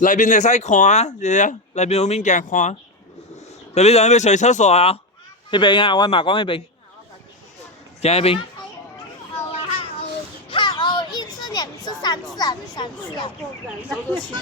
裏邊你使看啊，姐姐，裏邊有面鏡看啊。裏邊仲有冇去廁所啊？呢邊啊，我媽講呢邊。喺邊？一次、2次、3次啊，是3次啊。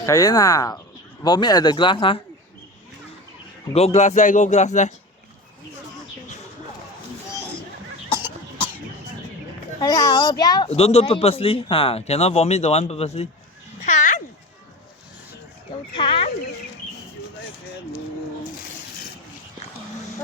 可以啦 ，vomit at the glass 啊。Go glass 咧 ，go glass 咧。好，不要。Don't do purposely 哈，cannot vomit the one purposely。痰，有痰。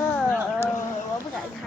我不敢看。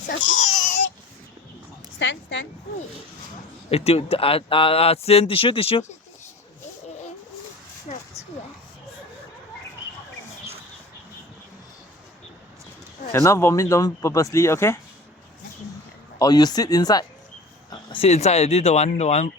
小心。Stand。先 tissue。拿出来。Cannot vomit don't purposely, okay? Or you sit inside. Sit inside the one.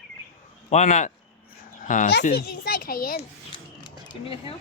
Why not? Yes, sit inside, Cayenne. Give me the help.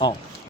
Oh.